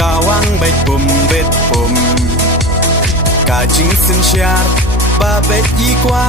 กาวังใบปุ่มเบ็ดปุ่มกาจิงสินเชียร์บาเบ็ดยี่กว่า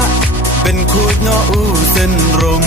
เป็นคูดนออูเส้นรม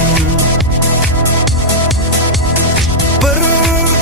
ปรึ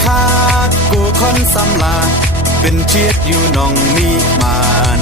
ขาดกูคอนสำลาเป็นเชียดอยู่นองมีมาน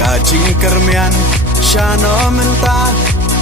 กาจิงกระเมียนชาโนมันตา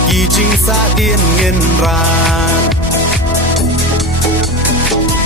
กี่จิงสาเดียนเงินราน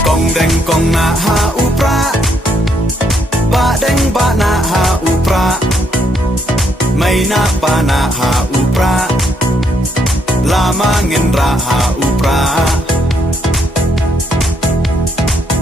กองแดงกองนาหาอุปราบะแดงบะนาหาอุปราไม่นาปานาหาอุปราลามาเงินราหาอุปรา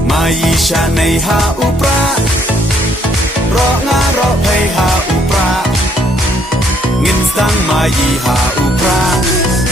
มายีชาในหาอุปรารองารอเพหาอุปราเงินสังมายีหาอุปรา